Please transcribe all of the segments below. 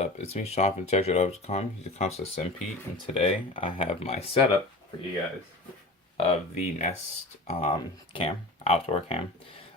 Up, it's me, Sean from TechShop.com. He's a constant SMP, and today I have my setup for you guys of the Nest cam, outdoor cam.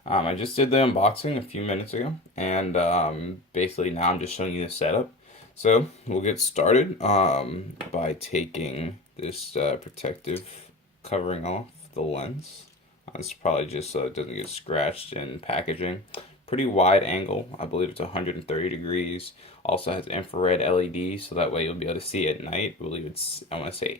I just did the unboxing a few minutes ago, and basically now I'm just showing you the setup. So we'll get started by taking this protective covering off the lens. It's probably just so it doesn't get scratched in packaging. Pretty wide angle. I believe it's 130 degrees. Also has infrared LED, so that way you'll be able to see at night. I believe it's, I want to say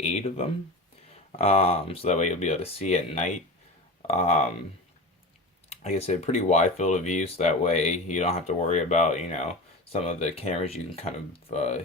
8 of them. So that way you'll be able to see at night. Um, like I said, pretty wide field of view, so that way you don't have to worry about, some of the cameras you can kind of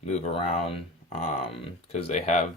move around because they have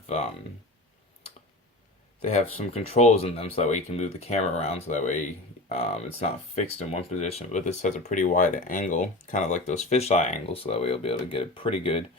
some controls in them, so that way you can move the camera around, so that way it's not fixed in one position. But this has a pretty wide angle, kind of like those fisheye angles, so that way you'll be able to get a pretty good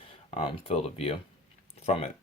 field of view from it.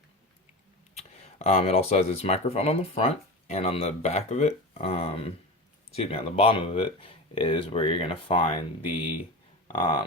It also has its microphone on the front, and on the back of it, excuse me, on the bottom of it is where you're gonna find the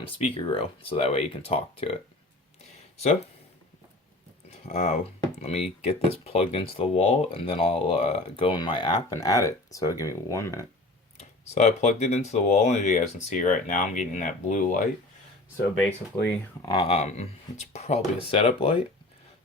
speaker grill, so that way you can talk to it. So let me get this plugged into the wall, and then I'll go in my app and add it. So give me 1 minute. So I plugged it into the wall, and as you guys can see right now, I'm getting that blue light. So basically, it's probably a setup light.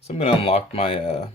So I'm going to unlock my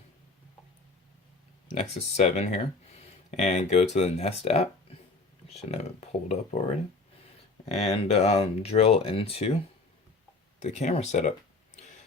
Nexus 7 here and go to the Nest app. Should have it pulled up already. And drill into the camera setup.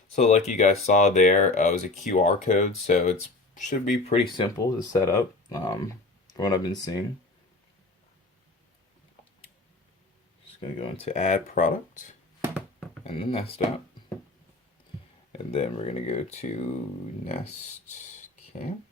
So like you guys saw there, it was a QR code, so it should be pretty simple to set up from what I've been seeing. Just going to go into Add Product and the Nest app. And then we're going to go to Nest Cam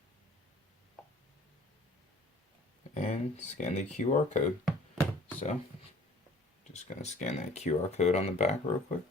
and scan the QR code. So just going to scan that QR code on the back real quick.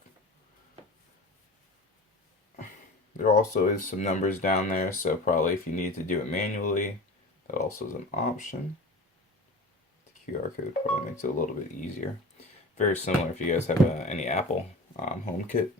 There also is some numbers down there, so probably if you need to do it manually, that also is an option. The QR code probably makes it a little bit easier. Very similar if you guys have any Apple HomeKit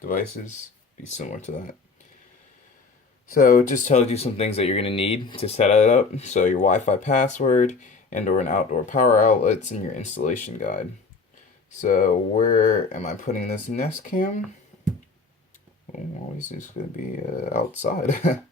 devices, be similar to that. So it just tells you some things that you're going to need to set it up. So your Wi-Fi password and/or an outdoor power outlets and your installation guide. So where am I putting this Nest Cam? Always it's going to be outside.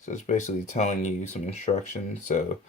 So it's basically telling you some instructions. So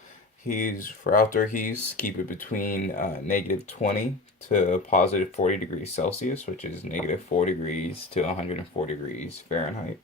for outdoor he's keep it between -20 to +40 degrees Celsius, which is -4 degrees to 104 degrees Fahrenheit.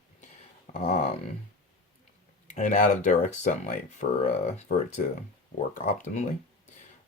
And out of direct sunlight for it to work optimally.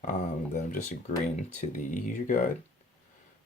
Then I'm just agreeing to the user guide.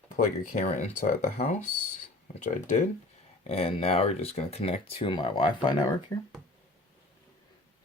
Plug your camera inside the house, which I did. And now we're just going to connect to my Wi-Fi network here.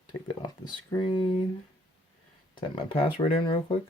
Take that off the screen. Type my password in real quick.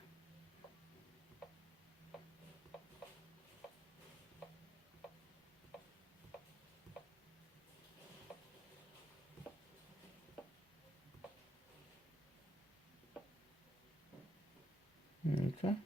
Okay.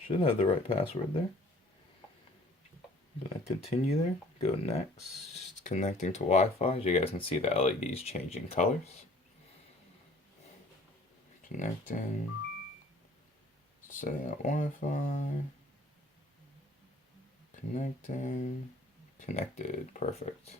Should have the right password there. Gonna continue there. Go next. It's connecting to Wi-Fi. As you guys can see, the LEDs changing colors. Connecting. Setting up Wi-Fi. Connecting. Connected. Perfect.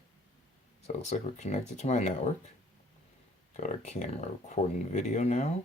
So it looks like we're connected to my network. Got our camera recording video now.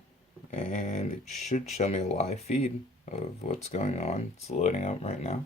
And it should show me a live feed of what's going on. It's loading up right now.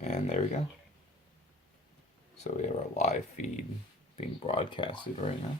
And there we go. So we have our live feed being broadcasted right now.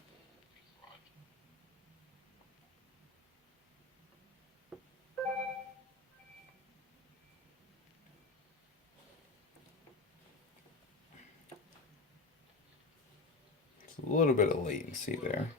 It's a little bit of latency there.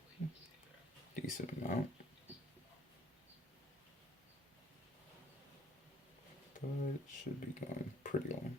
Decent amount. But it should be going pretty long.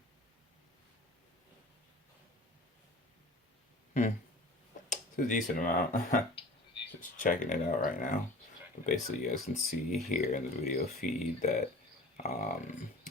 It's a decent amount. Just checking it out right now. But basically, you guys can see here in the video feed that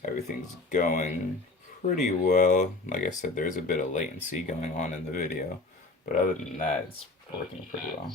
everything's going pretty well. Like I said, there's a bit of latency going on in the video, but other than that, it's working pretty well.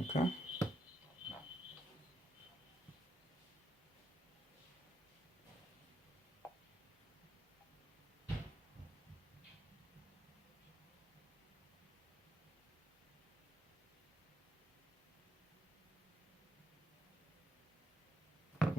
Okay.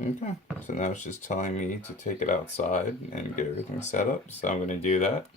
Okay, so now it's just telling me to take it outside and get everything set up, so I'm going to do that.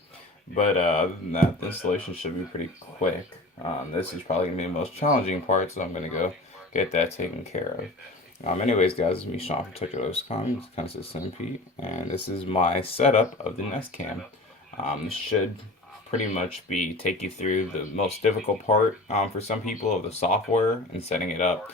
But other than that, the installation should be pretty quick. This is probably going to be the most challenging part, so I'm going to go get that taken care of. Anyways, guys, it's me, Sean from TechReloads.com. This comes to Pete, and this is my setup of the Nest Cam. This should pretty much take you through the most difficult part for some people of the software and setting it up.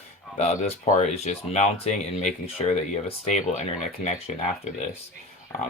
This part is just mounting and making sure that you have a stable internet connection after this.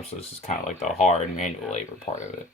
So this is kind of like the hard manual labor part of it.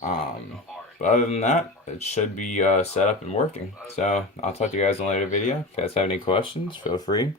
But other than that, it should be set up and working. So I'll talk to you guys in a later video. If you guys have any questions, feel free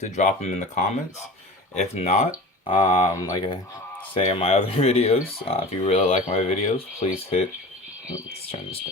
to drop them in the comments. If not, like I say in my other videos, if you really like my videos, please let's turn this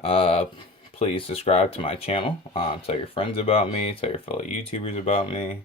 down. Please subscribe to my channel. Tell your friends about me. Tell your fellow YouTubers about me.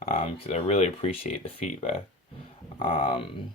Because I really appreciate the feedback. And,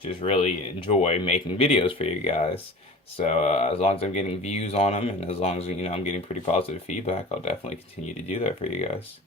just really enjoy making videos for you guys. So as long as I'm getting views on them and as long as, I'm getting pretty positive feedback, I'll definitely continue to do that for you guys.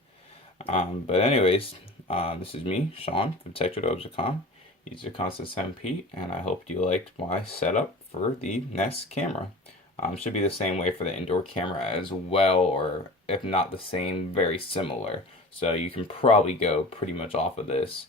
But anyways, this is me, Sean, from TechReloads.com. Use your constant SMP, and I hope you liked my setup for the Nest camera. Should be the same way for the indoor camera as well, or if not the same, very similar. So you can probably go pretty much off of this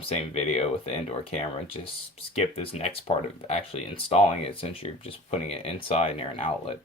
same video with the indoor camera. Just skip this next part of actually installing it since you're just putting it inside near an outlet.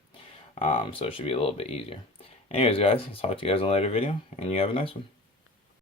So it should be a little bit easier. Anyways, guys, I'll talk to you guys in a later video, and you have a nice one.